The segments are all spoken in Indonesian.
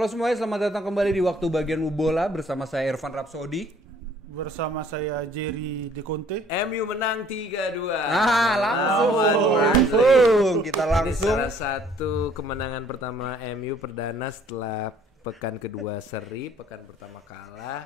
Halo semuanya, selamat datang kembali di Waktu Bagian Bola bersama saya Irfan Rapsodi. Bersama saya Jerry De Conte. MU menang 3-2. Langsung kita Ini langsung. salah satu kemenangan pertama MU perdana setelah pekan kedua seri, pekan pertama kalah,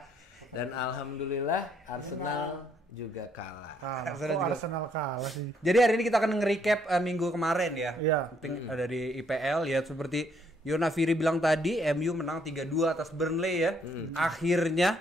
dan alhamdulillah Arsenal juga kalah. Arsenal kalah sih. Jadi hari ini kita akan nge-recap minggu kemarin ya. Iya. Penting dari IPL ya, seperti Yona Firi bilang tadi, MU menang 3-2 atas Burnley ya. Akhirnya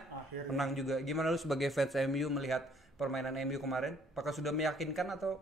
menang juga. Gimana lu sebagai fans MU melihat permainan MU kemarin? Apakah sudah meyakinkan atau?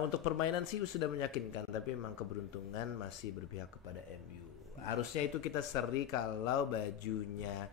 Untuk permainan sih sudah meyakinkan, tapi memang keberuntungan masih berpihak kepada MU. Harusnya itu kita seri kalau bajunya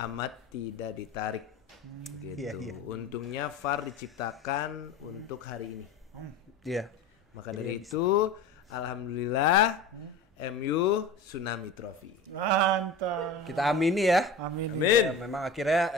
Ahmad tidak ditarik gitu. Iya. Untungnya VAR diciptakan untuk hari ini. Iya. Maka dari itu alhamdulillah MU Tsunami Trophy. Mantap. Kita amini ya. Amin. Ya, memang akhirnya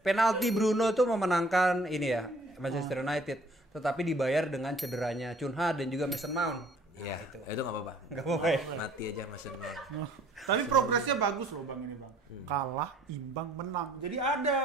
penalti Bruno tuh memenangkan ini ya Manchester United, tetapi dibayar dengan cederanya Cunha dan juga Mason Mount. Iya, itu nggak apa-apa. Nggak apa-apa ya? Mati aja Mas Mount. Tapi progresnya bagus loh Bang ini Bang. Kalah, imbang, menang. Jadi ada.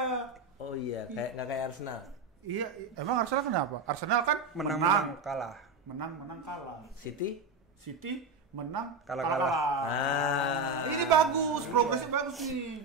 Oh iya, nggak kayak Arsenal. Iya, emang Arsenal kenapa? Arsenal kan Menang kalah. menang kalah. City? City menang Kalah. Ini bagus, progresnya bagus nih.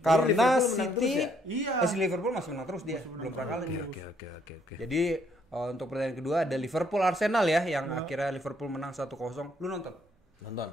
Karena Liverpool menang City, terus ya? Iya. si Liverpool masih menang terus dia, belum pernah kalah dia. Oke. Jadi untuk pertandingan kedua ada Liverpool Arsenal ya, yang akhirnya Liverpool menang 1-0. Lu nonton? Nonton.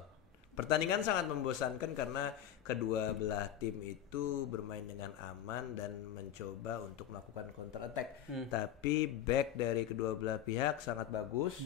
Pertandingan sangat membosankan karena kedua belah tim itu bermain dengan aman dan mencoba untuk melakukan counter attack. Tapi back dari kedua belah pihak sangat bagus.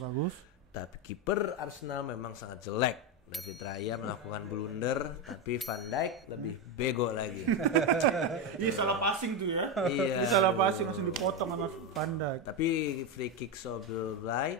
Tapi kiper Arsenal memang sangat jelek. David Raya melakukan blunder, tapi Van Dijk lebih bego lagi. Iya salah passing tuh ya. Iya. Dia salah passing langsung dipotong sama Van Dijk. Tapi free kick Soboslai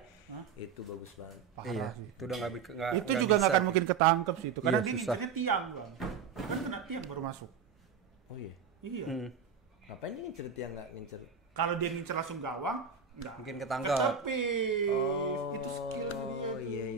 itu bagus banget. Parah sih. Itu udah Itu juga nggak akan mungkin ketangkep sih itu. Karena Iya, dia susah. ngincernya tiang Bang. Kan kena tiang baru masuk. Oh iya. Iya. Ngapain dia ngincer yang nggak ngincer? Kalau dia ngincer langsung gawang, enggak. Mungkin ketangkep. Ketepis. Itu skill dia. Oh iya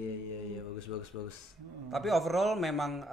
bagus. Tapi overall memang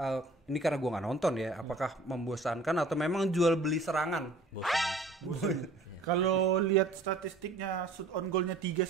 ini karena gua nggak nonton ya, apakah membosankan atau memang jual beli serangan? Bosan. Kalau lihat statistiknya shoot on goalnya 3-1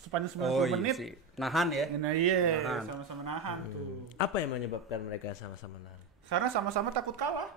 sepanjang 90 Oh iya menit. sih. Nahan ya. Nah iya, Nahan. sama-sama nahan tuh. Apa yang menyebabkan mereka sama-sama nahan? Karena sama-sama takut kalah.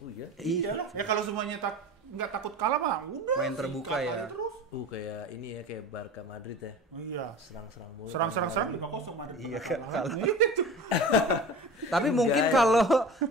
Oh iya. Iyalah. Ya kalau semuanya nggak takut kalah mah udah. Main terbuka sikat ya. aja Terus. Kayak ini ya, kayak Barca Madrid ya. Oh iya. Serang-serang mulu. Serang 5-0 Madrid. Iya, pernah kalah. Itu. Tapi mungkin ya.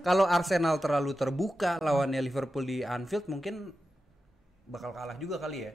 kalau Arsenal terlalu terbuka lawannya Liverpool di Anfield mungkin bakal kalah juga kali ya.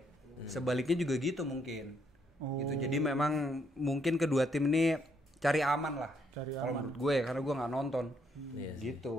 Sebaliknya juga gitu mungkin. Gitu. Jadi memang mungkin kedua tim ini cari aman lah. Cari Kalau aman. menurut gue karena gue nggak nonton. Iya sih. Gitu.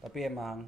Tapi emang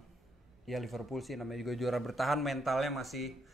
ya Liverpool sih namanya juga juara bertahan, mentalnya masih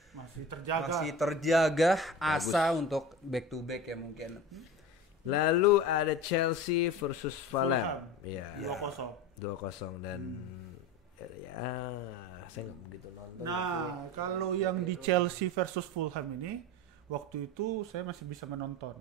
terjaga, asa untuk back to back ya mungkin. Lalu ada Chelsea versus Fulham. Fulham. Iya. 2-0 dan ya saya nggak begitu nonton. Nah, kalau yang di Chelsea versus Fulham ini waktu itu saya masih bisa menonton.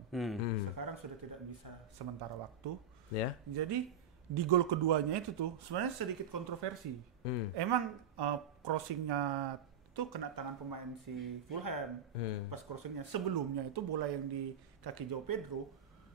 Sekarang sudah tidak bisa sementara waktu. Ya. Jadi di gol keduanya itu tuh sebenarnya sedikit kontroversi. Emang crossingnya tuh kena tangan pemain si Fulham pas crossingnya. Sebelumnya itu bola yang di kaki Joao Pedro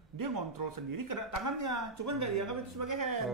dia ngontrol sendiri kena tangannya, cuman nggak dianggap itu sebagai hand.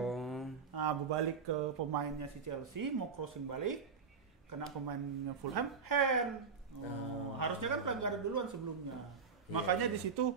Nah, berbalik ke pemainnya si Chelsea mau crossing balik kena pemainnya Fulham hand. Harusnya kan pelanggaran duluan sebelumnya. Makanya di situ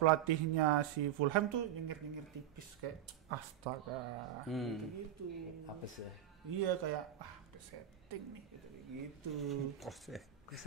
pelatihnya si Fulham tuh nyengir-nyengir tipis kayak astaga gitu. Apa sih? Iya kayak setting nih gitu.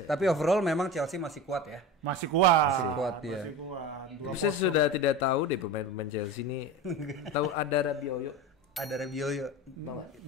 Tapi overall memang Chelsea masih kuat ya. Masih kuat. Masih kuat dia. Masih kuat. Saya sudah tidak tahu deh pemain Chelsea ini. Tahu ada Rabiot? Ada Rabiot.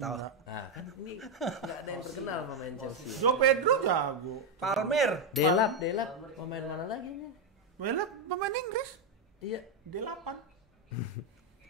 Tahu. Nah, kan ini nggak ada yang terkenal pemain Chelsea. Joao Pedro jago. Palmer. Delap pemain mana lagi nih? Well, pemain Inggris. Iya. D8.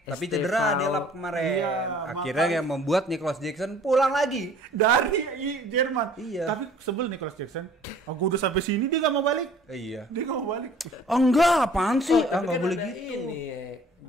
Tapi cedera dia lap kemarin. Iya, Akhirnya yang membuat Nicholas Jackson pulang lagi. Dari Jerman. Iya. Tapi sebel Nicholas Jackson. Gue udah sampai sini dia nggak mau balik. Iya. Dia nggak mau balik. Oh enggak, apaan sih? Tapi Enggak kan boleh ada gitu. Ini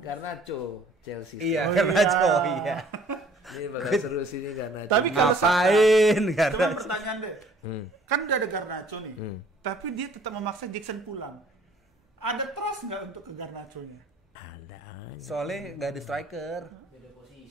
Garnacho. Chelsea. Iya, Oh, Garnacho, iya. iya. Ini bakal seru sih ini Garnacho. Tapi kalau Ngapain Cuman Garnacho? pertanyaan deh, kan udah ada Garnacho nih, tapi dia tetap memaksa Jackson pulang. Ada trust nggak untuk ke Garnacho-nya? ada aja. Soalnya nggak ada striker.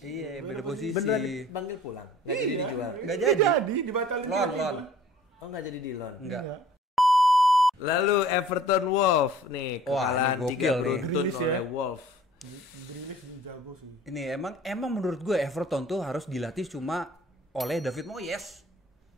Iya, beda posisi. Beneran dipanggil pulang. Enggak jadi dijual. Nggak Nggak jadi. jadi, dibatalin. Lon. tiba-tiba. Oh, enggak jadi di loan. Enggak. Iya. Lalu Everton Wolf nih Wah, kekalahan ini 3 gokil nih. beruntun Grealish ya. oleh Wolf. Grealish ini jago sih. Ini emang menurut gue Everton tuh harus dilatih cuma oleh David Moyes.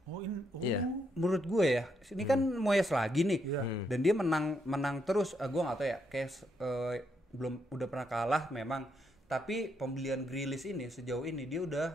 Oh ini, oh. Iya. Menurut gue ya, ini kan Moyes lagi nih, Iya. dan dia menang terus. Gue nggak tahu ya, kayak belum udah pernah kalah memang. Tapi pembelian Grealish ini sejauh ini dia udah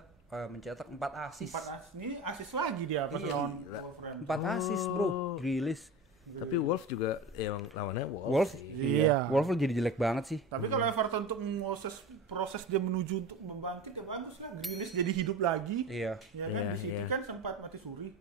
mencetak 4 assist. 4 assist. Ini assist lagi dia pas Iya, lawan gila. Wolverhampton. 4 assist bro, Grealish. Tapi Wolf juga emang lawannya Wolf. Wolf, sih. Iya. Wolf jadi jelek banget sih. Tapi kalau Everton untuk proses dia menuju untuk membangkit ya bagus lah. Grealish jadi hidup lagi. Iya. Ya kan Iya, di City iya. kan sempat mati suri.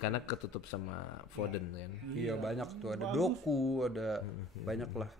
Karena ketutup sama Foden kan. Iya banyak tuh, ada Doku, ada banyak lah.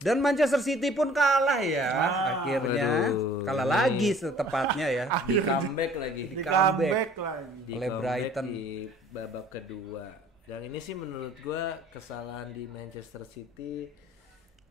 Dan Manchester City pun kalah ya akhirnya. Aduh. Kalah lagi setepatnya ya. Di comeback lagi. Di comeback lagi. Di oleh comeback Brighton. di babak kedua. Yang ini sih menurut gua kesalahan di Manchester City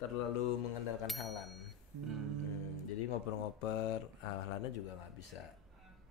terlalu mengandalkan Haaland. Jadi ngoper-ngoper, Haalandnya juga nggak bisa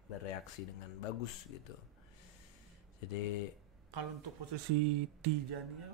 bereaksi dengan bagus gitu. Jadi Kalau untuk posisi Tijaninya,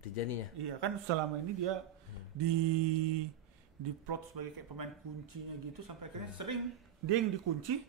Tijani ya. iya kan selama ini dia di plot sebagai kayak pemain kuncinya gitu sampai akhirnya sering dia yang dikunci,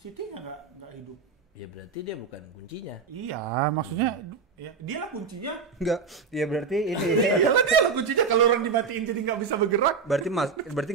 City-nya nggak hidup. Ya berarti dia bukan kuncinya. Iya, maksudnya ya, dia lah kuncinya. Enggak, ya berarti ini. Iyalah dia lah kuncinya kalau orang dimatiin jadi nggak bisa bergerak. berarti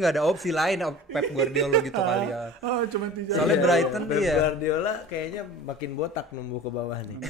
nggak ada opsi lain Pep Guardiola gitu kali ya. Oh, cuma Tijani. Soalnya Brighton Pep iya. Guardiola kayaknya makin botak numbuh ke bawah nih.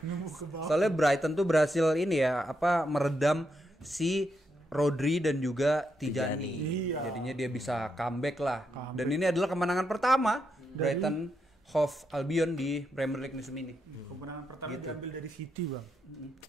Nunggu ke bawah. Soalnya Brighton tuh berhasil ini ya, meredam si Rodri dan juga Tijani. Iya. Jadinya dia bisa comeback lah. Dan ini adalah kemenangan pertama Brighton Hove Albion di Premier League musim ini. Kemenangan pertama diambil dari City, Bang.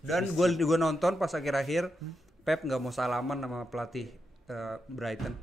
Dan gue nonton pas akhir-akhir Pep nggak mau salaman sama pelatih Brighton.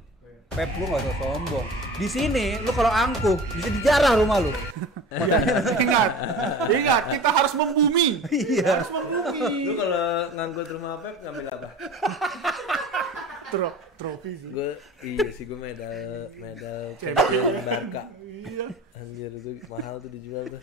Pep, lu nggak usah sombong. Di sini lu kalau angkuh bisa dijarah rumah lu. Ingat, kita harus membumi. Iya. Harus membumi. Lu kalau ngangkut rumah Pep ngambil apa? Trofi sih. Gue medal Champion. champion Barca. Iya. Anjir itu mahal tuh dijual tuh.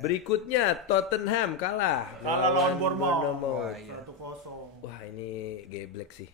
Berikutnya Tottenham kalah Lawan Bournemouth. Wah, 1-0. Wah ini geblek sih.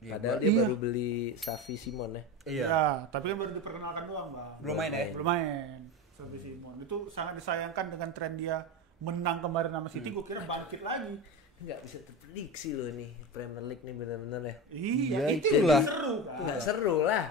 Iya, Padahal dia baru beli Xavi Simon ya. Iya. Ya, tapi kan baru diperkenalkan doang, Bang. Belum main ya? Belum main. Sabi Simon. Itu sangat disayangkan dengan tren dia menang kemarin sama City, gue kira bangkit lagi. Nggak bisa terprediksi loh nih Premier League nih bener-bener ya. Iya, itu itulah. yang seru kan. Nggak seru lah.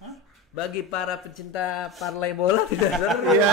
Hah? Bagi para pecinta parlay bola tidak seru. Iya.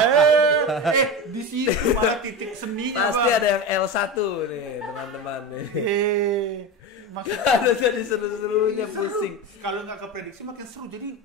Di situ malah titik seninya, Pasti Bang. ada yang L1 nih teman-teman nih. Maksudnya Ada jadi seru-serunya pusing. kalau nggak keprediksi makin seru. Jadi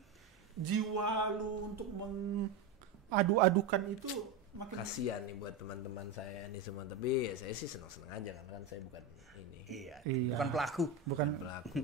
jiwa lu untuk mengadu-adukan itu makin Kasihan nih buat teman-teman saya nih semua. Tapi ya saya sih senang-senang aja karena kan saya bukan ini. Iya. Iya. Bukan pelaku. bukan. Pelaku.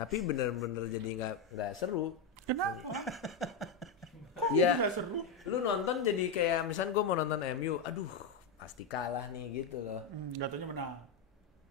Tapi bener-bener jadi nggak seru. Kenapa? Kok Iya. nggak seru? Lu nonton jadi kayak misalnya gue mau nonton MU, aduh pasti kalah nih gitu loh. Nggak taunya menang.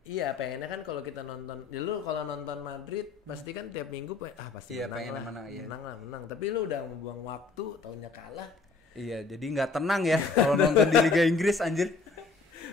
Iya pengennya kan kalau kita nonton, ya lu kalau nonton Madrid pasti kan tiap minggu pasti Iya, menang pengennya lah, menang, iya. menang. Tapi lu udah membuang waktu, taunya kalah. Iya, jadi nggak tenang ya kalau nonton di Liga Inggris anjir.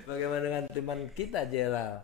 Bagaimana dengan teman kita Jelal?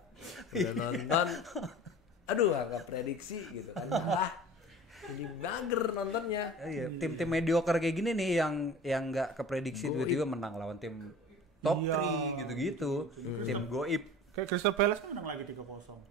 Udah nonton, aduh agak prediksi gitu kan kalah. Jadi mager nontonnya. Iya, tim-tim mediocre kayak gini nih yang nggak keprediksi tiba-tiba menang lawan tim top Iya. 3 gitu-gitu. Tim goib. Kayak Crystal Palace kan menang lagi 3-0.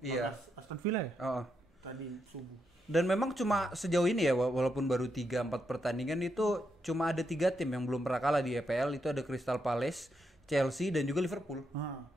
Iya. Lawan Aston Villa ya? Oh. Tadi subuh. Dan memang cuma sejauh ini ya walaupun baru 3-4 pertandingan itu cuma ada 3 tim yang belum pernah kalah di EPL. Itu ada Crystal Palace, Chelsea dan juga Liverpool.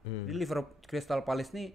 Jadi Crystal Palace nih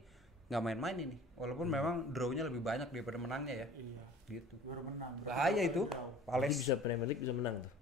nggak main-main ini. Walaupun memang draw-nya lebih banyak daripada menangnya ya. Iya. Gitu. Baru menang. Bahaya itu. Jadi Palace. bisa Premier League bisa menang tuh.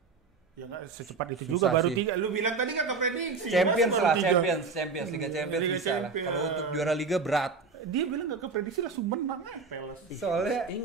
Ya nggak secepat itu Susah juga baru sih. 3. Lu bilang tadi nggak keprediksi. Champions Mas, lah, baru 3. Champions, Liga Champions Liga bisa lah. Champions. Kalau untuk juara liga berat. dia bilang nggak keprediksi langsung menang Palace.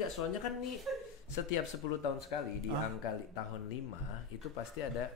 Soalnya kan nih setiap 10 tahun sekali di angka tahun 5 itu pasti ada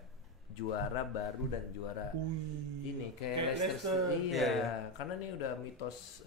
juara baru dan juara ini kayak Leicester. Iya, karena nih udah mitos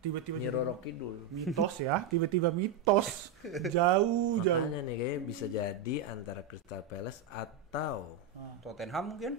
Tiba-tiba Nyi Roro Kidul. mitos ya, tiba-tiba mitos. Jauh. Makanya nih kayaknya bisa jadi antara Crystal Palace atau Tottenham mungkin?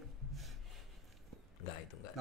enggak.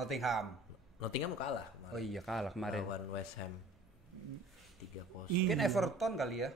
Nottingham kalah kemarin. Oh iya kalah kemarin. Lawan West Ham 3-0. Mungkin Everton kali ya.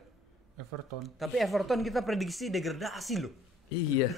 Everton. Tapi Everton kita prediksi degradasi loh. Iya.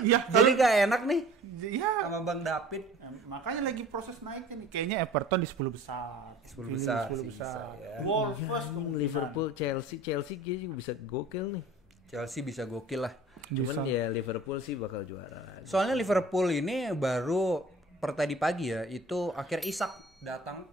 Iya, Jadi gak enak nih iya. sama Bang David. Makanya lagi proses naiknya nih. Kayaknya Everton di 10 besar. 10 besar. 10 sih besar. bisa ya. Wolves kemungkinan. Liverpool, Chelsea kayaknya juga bisa gokil nih. Chelsea bisa gokil lah. Cuman ya Liverpool sih bakal juara lagi. Soalnya Liverpool ini baru per tadi pagi ya, itu akhir Isak datang.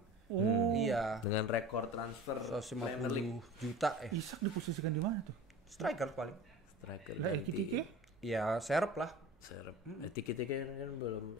Iya. Dengan rekor transfer Premier League. 150 juta Isak diposisikan di mana tuh? Striker paling. Striker Lah ganti Ekitike Ya serep lah. Serep. Tiki-Tiki kan belum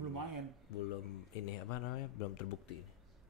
belum main. belum ini apa namanya? Belum terbukti.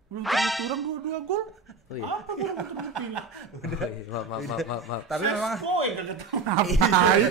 Belum terbukti orang 2 gol. Oh iya. Apa gol belum terbukti ini? Maaf. Tapi memang Sesko yang gak tahu ngapain.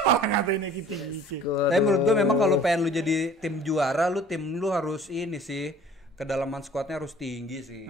Malah ngatain Ekitike. tapi menurut gue memang kalau pengen lu jadi tim juara, tim lu harus ini sih, kedalaman skuadnya harus tinggi sih.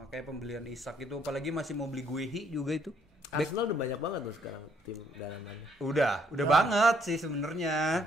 Makanya pembelian Isak itu, apalagi masih mau beli Guehi juga itu. Arsenal udah banyak banget loh sekarang tim dalamannya. Udah banget sih sebenarnya.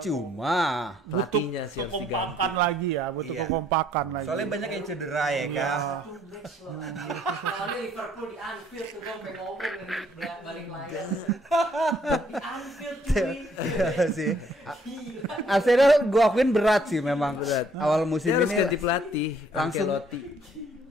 Cuma Butuh Pelatihnya sih harus diganti. kekompakan lagi ya, butuh Iya. kekompakan lagi. soalnya banyak yang cedera ya kan. Soalnya Liverpool di Anfield tuh gue pengen ngomong dari balik layar. Di Anfield cuy. sih. Arsenal gue akuin berat sih memang. Awal musim Dia harus ini ganti pelatih. langsung Ancelotti.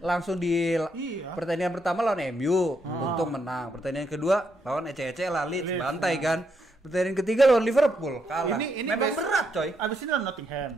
langsung di Iya. pertandingan pertama lawan MU untung menang. Pertandingan kedua lawan Ece lah Leeds bantai kan. Pertandingan ketiga lawan Liverpool kalah. Ini memang berat coy. Abis ini lawan Nottingham.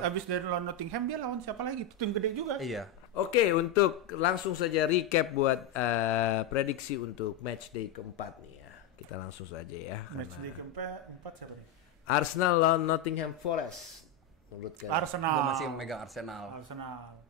Abis dari lawan Nottingham dia lawan siapa lagi? Itu tim gede juga. Iya. Oke, untuk langsung saja recap buat prediksi untuk match day keempat nih ya. Kita langsung saja ya. Match day keempat siapa nih? Arsenal lawan Nottingham Forest. Menurut kalian Arsenal. Gue masih megang Arsenal.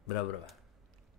berapa?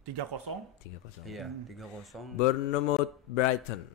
3-0. 3-0. Iya, 3-0. Bournemouth Brighton.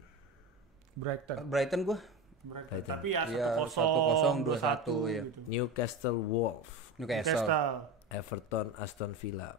Brighton gue. Brighton. Tapi ya Iya, 1-0, 2-1 ya. gitu. Newcastle Wolves. Newcastle. Everton Aston Villa.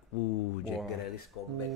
Jack Grealish comeback.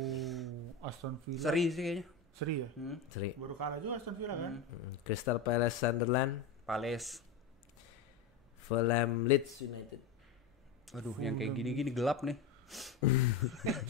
Aston Villa. Seri sih kayaknya. Seri ya? Seri. Baru kalah juga Aston Villa kan? Crystal Palace Sunderland. Palace. Fulham Leeds United. Aduh, yang kayak gini-gini gelap nih.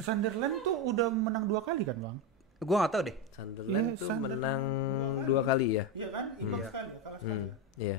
Sunderland tuh udah menang 2 kali kan, Bang? Gue gak tahu deh. Sunderland Iya, tuh Sunderland menang 2 kali ya. Iya kan? Imbang sekali ya, kalah sekali. Iya.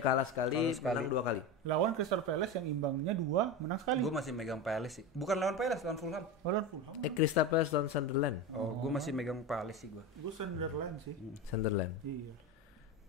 Kalah sekali, menang 2 kali. Lawan Crystal Palace yang imbangnya 2, menang sekali. Gue masih megang Palace sih. Bukan lawan Palace, lawan Fulham. Lawan Fulham. Crystal Palace lawan Sunderland. Oh, gue masih megang Palace sih gue. Gue Sunderland sih. Sunderland. Iya.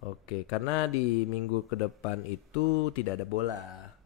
Oke, karena di minggu ke depan itu tidak ada bola.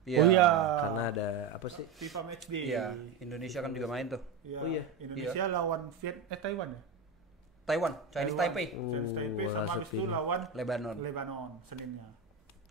Iya. Oh iya. Karena ada apa sih? FIFA Matchday. Iya, Indonesia kan juga main tuh. Iya. Oh iya. Indonesia lawan Taiwan ya? Taiwan, Chinese Taiwan. Taipei. Chinese Taipei sama habis itu lawan Lebanon. Seninnya.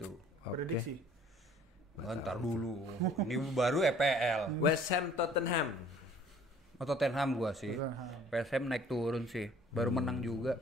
Tuh. Prediksi. Ntar dulu. Ini baru EPL. West Ham Tottenham. Tottenham gua sih. West Ham naik turun sih. Baru menang juga.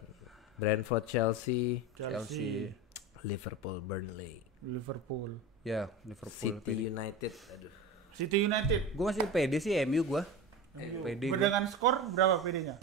Brentford Chelsea. Chelsea. Liverpool Burnley. Liverpool. Ya, Liverpool. City United. Aduh. City United. Gua masih pede sih MU gua. Pede gua. Dengan skor berapa PD-nya?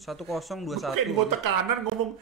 1-0, 2-1. Kayak gue tekanan ngomong.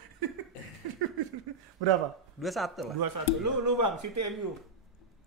Berapa? 2-1 lah. 2-1. Lu Bang, City MU.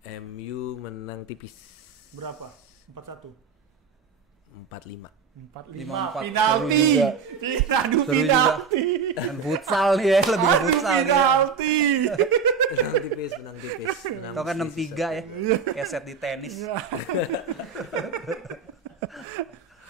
MU menang tipis. Berapa? 4-1. 4-5. 4-5. 5-4. Penalti. Aduh, Seru juga. penalti. Dan futsal nih ya, lebih ke futsal nih. Penalti. Menang tipis. Tau kan 6-3 ya. Kayak set di tenis.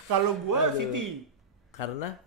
Kalau gua City. Karena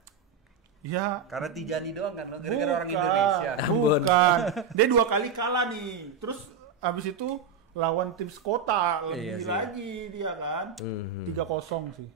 Ya. Karena Tijani doang kan lo, gara-gara orang Bukan. Indonesia. Bukan. Dia 2 kali kalah nih. Terus abis itu lawan tim sekota lebih Iya sih. lagi dia kan. 3-0 sih.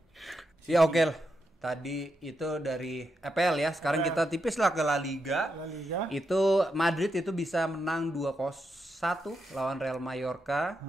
Ya oke lah. Tadi itu dari EPL ya. Sekarang kita tipis lah ke La Liga. La Liga. Itu Madrid itu bisa menang 2-1 lawan Real Mallorca.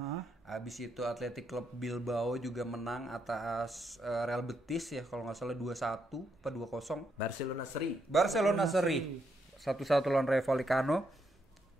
Habis itu Athletic Club Bilbao juga menang atas Real Betis ya kalau nggak salah 2-1 apa 2-0. Barcelona seri. 1-1 lawan Rayo Vallecano.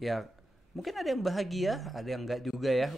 Ya mungkin ada yang bahagia, ada yang enggak juga ya.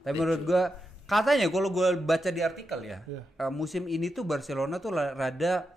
Tapi menurut gua katanya kalau gua baca di artikel ya, musim ini tuh Barcelona tuh rada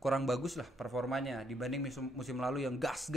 kurang bagus lah performanya dibanding musim lalu yang gas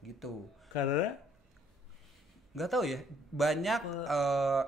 gitu. Karena Nggak tahu ya, banyak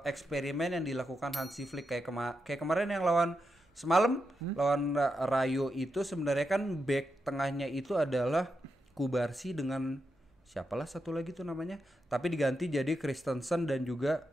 eksperimen yang dilakukan Hansi Flick kayak kemarin yang lawan semalam lawan Rayo itu sebenarnya kan back tengahnya itu adalah Kubarsi dengan siapalah satu lagi tuh namanya, tapi diganti jadi Christensen dan juga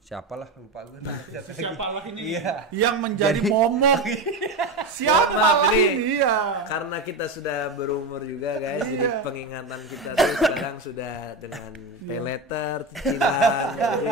siapalah lupa gue. Siapalah ini Iya. yang menjadi momok. Siapa ini? Iya. karena kita sudah berumur juga guys, jadi pengingatan kita tuh sekarang sudah dengan pay letter, cicilan. Jadi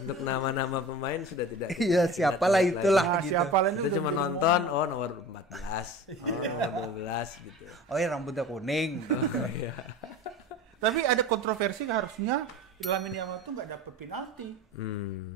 untuk nama-nama pemain sudah tidak. Iya, siapalah tidak itulah lagi. Nah, gitu. siapalah ini Kita udah cuma jadi nonton, oh nomor 14, oh nomor 12 gitu. Oh ya rambutnya kuning. Tapi ada kontroversi harusnya Lamine Yamal tuh nggak dapet penalti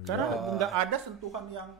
karena nggak ada sentuhan yang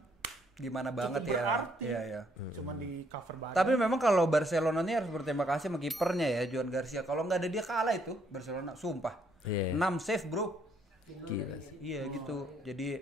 Gimana banget cukup ya. berarti. Iya. Cuma di cover badan. Tapi memang kalau Barcelona ini harus berterima kasih sama kipernya ya, Joan Garcia. Kalau nggak ada dia kalah itu Barcelona, sumpah. Iya. 6 save, Bro. Gila sih. Iya gitu. Jadi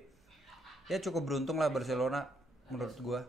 ya cukup beruntung lah Barcelona menurut gua.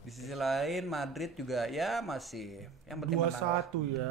Di sisi lain Madrid juga ya masih yang penting menang lah. 2-1 ya.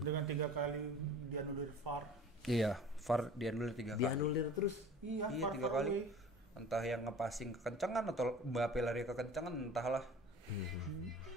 Dengan 3 kali dianulir VAR. Iya, VAR dianulir 3 kali. Dianulir terus. Iya, Iya, VAR 3 kali. away. Entah yang ngepassing kekencangan atau Mbappe lari kekencangan entahlah.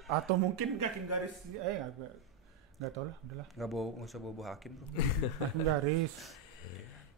Atau mungkin kaki garis nggak tahu lah, udahlah. Nggak usah bawa hakim, Bro. Kaki garis.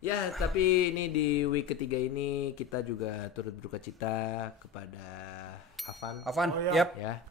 Ya, tapi ini di week ketiga ini kita juga turut berduka cita kepada Avan, Oh, iya. yap. ya.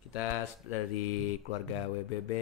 Kita dari keluarga WBB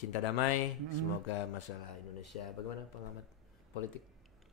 cinta damai. Semoga masalah Indonesia bagaimana pengamat politik.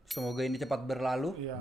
Semoga ini cepat berlalu. Iya.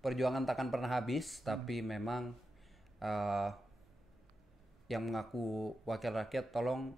Perjuangan takkan pernah habis, tapi memang yang mengaku wakil rakyat tolong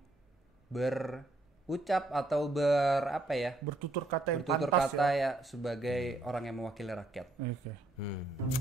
berucap atau Bertutur kata yang bertutur pantas kata ya. ya sebagai orang yang mewakili rakyat. Oke.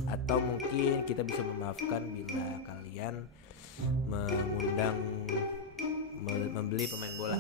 Atau mungkin kita bisa memaafkan bila kalian mengundang membeli pemain bola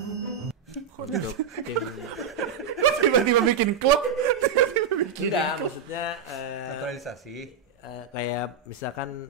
untuk tim. Tiba-tiba bikin klub. Enggak, maksudnya Naturalisasi. kayak misalkan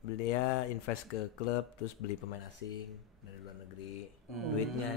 dia invest ke klub terus beli pemain asing dari luar negeri, duitnya.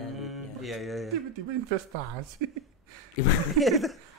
Iya. Tiba-tiba investasi.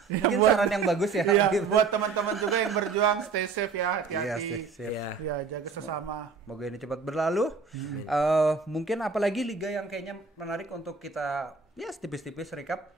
Mungkin saran yang bagus ya. Iya, buat teman-teman juga yang berjuang stay safe ya, Iya, hati-hati. sip. Ya. Ya, jaga sesama. Semoga ini cepat berlalu. Mungkin apalagi liga yang kayaknya menarik untuk kita ya tipis-tipis recap.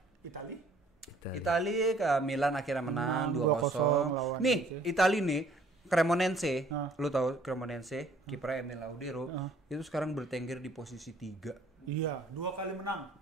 Itali ke Milan akhirnya menang 2-0. lawan Nih, Itali nih Cremonense. Ah. Lu tahu Cremonense, kipernya Emil Laudero. Itu sekarang bertengger di posisi 3. Iya, 2 kali menang.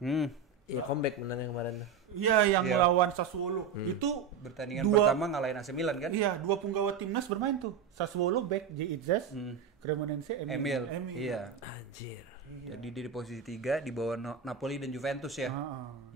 Ya comeback menang yang kemarin. Iya, yang melawan Sassuolo. Itu Pertandingan dua- pertama ngalahin AC Milan kan? Iya, 2 punggawa timnas bermain tuh. Sassuolo back J. Cremonense Emil. Iya. Anjir. Jadi dia di posisi 3 di bawah Napoli dan Juventus ya.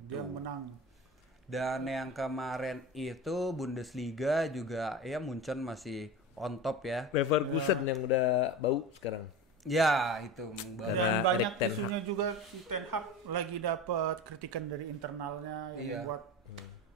Dia menang. Dan yang kemarin itu Bundesliga juga ya Munchen masih on top ya. Leverkusen yang udah bau sekarang. Ya, itu Karena Dan banyak Erik ten Hag. isunya juga si Ten Hag lagi dapat kritikan dari internalnya yang Iya. buat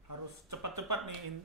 harus cepat-cepat nih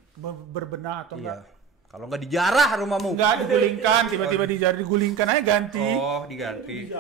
berbenah atau Iya. enggak. Kalau nggak dijarah rumahmu. Enggak digulingkan, tiba-tiba digulingkan aja ganti. Oh, diganti.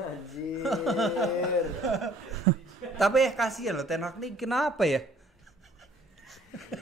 Anjir. Tapi kasihan loh Ten Hag nih kenapa ya?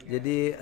Jadi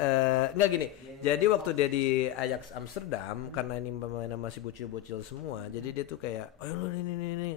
enggak gini. Jadi waktu dia di Ajax Amsterdam karena ini pemainnya masih bocil-bocil semua, jadi dia tuh kayak, "Ayo lu ini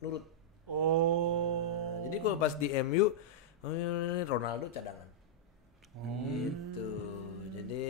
nurut." Oh. Jadi kalau pas di MU, "Oh, ini Ronaldo cadangan." Gitu. Jadi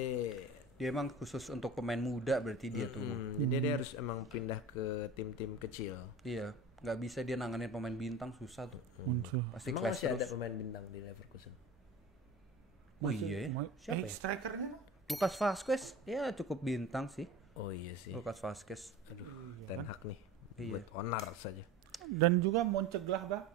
Dia emang khusus untuk pemain muda berarti dia tuh. jadi dia harus emang pindah ke tim-tim kecil. Iya, nggak bisa dia nanganin pemain bintang susah tuh. Pasti Emang clash masih ada terus. pemain bintang di Leverkusen? Oh iya ya. Siapa ya? Strikernya? Lucas Vazquez ya cukup bintang sih. Oh iya sih. Lucas Vazquez. Aduh, Ten Hag nih. Iya. Buat onar saja. Dan juga Mönchengladbach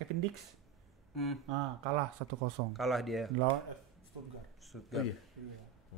Kevin Dix. Kalah 1-0 Kalah dia lawan Stuttgart. Stuttgart.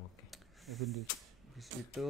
Oke. Habis itu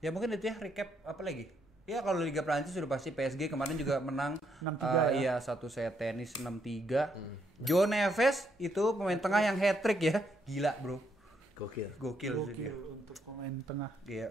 ya mungkin itu ya recap apa lagi? Ya kalau Liga Prancis sudah pasti PSG kemarin juga menang 6-3 iya satu set tenis 6-3. Joe Neves itu pemain tengah yang hat trick ya. Gila, Bro. Gokil sih dia. Untuk pemain tengah. Iya.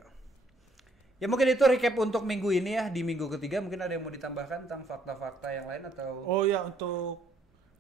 Ya mungkin itu recap untuk minggu ini ya. Di minggu ketiga mungkin ada yang mau ditambahkan tentang fakta-fakta yang lain atau Oh ya, untuk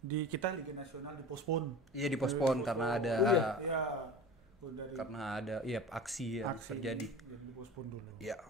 di kita Liga Nasional dipospon. iya dipospon karena ada Iya. Dari karena ada aksi yang terjadi. yang dipospon dulu. Ya.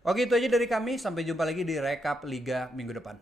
Oke, itu aja dari kami. Sampai jumpa lagi di rekap Liga minggu depan.